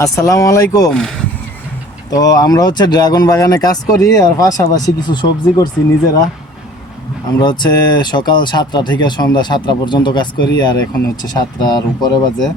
আসসালামু আলাইকুম। তো আমরা হচ্ছে ড্রাগন বাগানে কাজ করি আর পাশাপাশি কিছু সবজি করছি নিজেরা। আমরা হচ্ছে সকাল 7টা থেকে সন্ধ্যা 7টা পর্যন্ত কাজ করি আর এখন হচ্ছে 7টার উপরে বাজে।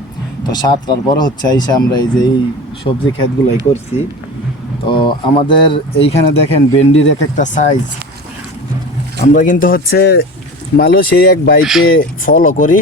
তো 7টার পরে হচ্ছে আইসা আমরা এই যে এই সবজি ক্ষেতগুলোই করছি। তো আমাদের এইখানে দেখেন ভেন্ডির এক একটা সাইজ। আমরা কিন্তু হচ্ছে সেই এক বাইকে ফলো করি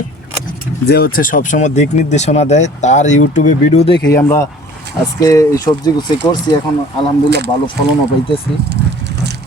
যে হচ্ছে সবসময় দিক নির্দেশনা দেয়, তার ইউটিউবে ভিডিও দেখেই আমরা আজকে এই সবজি গুছিয়ে করছি। এখন আলহামদুলিল্লাহ ভালো ফলনও পাইতেছি।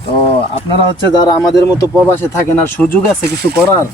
তো আপনারা হচ্ছে যারা আমাদের মতো প্রবাসে থাকেন আর সুযোগ আছে কিছু করার,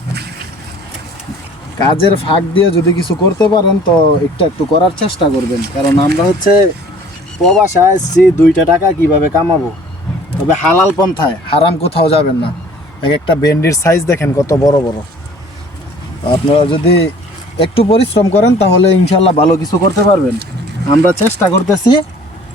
কাজের ফাঁক দিয়ে যদি কিছু করতে পারেন তো একটু করার চেষ্টা করবেন। কারণ আমরা হচ্ছে প্রবাসে আসছি 2টা টাকা কিভাবে কামাবো, তবে হালাল পন্থায়, হারাম কোথাও যাবেন না। এক একটা ভেন্ডির সাইজ দেখেন কত বড় বড়। তো আপনারা যদি একটু পরিশ্রম করেন তাহলে ইনশাল্লাহ ভালো কিছু করতে পারবেন। আমরা চেষ্টা করতেছি,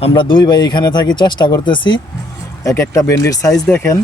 আমরা 2 ভাই এখানে থাকি, চেষ্টা করতেছি। এক একটা ভেন্ডির সাইজ দেখেন।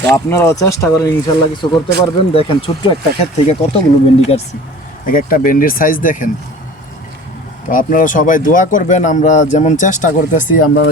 তো আপনারাও চেষ্টা করেন, ইনশাল্লাহ কিছু করতে পারবেন। দেখেন ছোট্ট একটা ক্ষেত থেকে কতগুলো ভেন্ডি কাটছি, এক একটা ভেন্ডির সাইজ দেখেন। তো আপনারা সবাই দোয়া করবেন, আমরা যেমন চেষ্টা করতেছি আমরা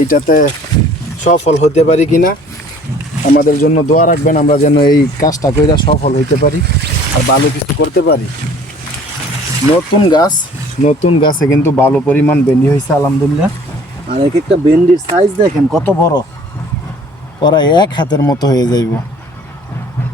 এইটাতে সফল হতে পারি কিনা। আমাদের জন্য দোয়া রাখবেন, আমরা যেন এই কাজটা কইরা সফল হইতে পারি আর ভালো কিছু করতে পারি। নতুন গাছে কিন্তু ভালো পরিমাণ ভেন্ডি হয়েছে আলহামদুলিল্লাহ। আর এক একটা ভেন্ডির সাইজ দেখেন কত বড়, প্রায় 1 হাতের মতো হয়ে যাইব।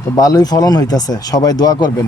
তো ভালোই ফলন হইতাছে, সবাই দোয়া করবেন।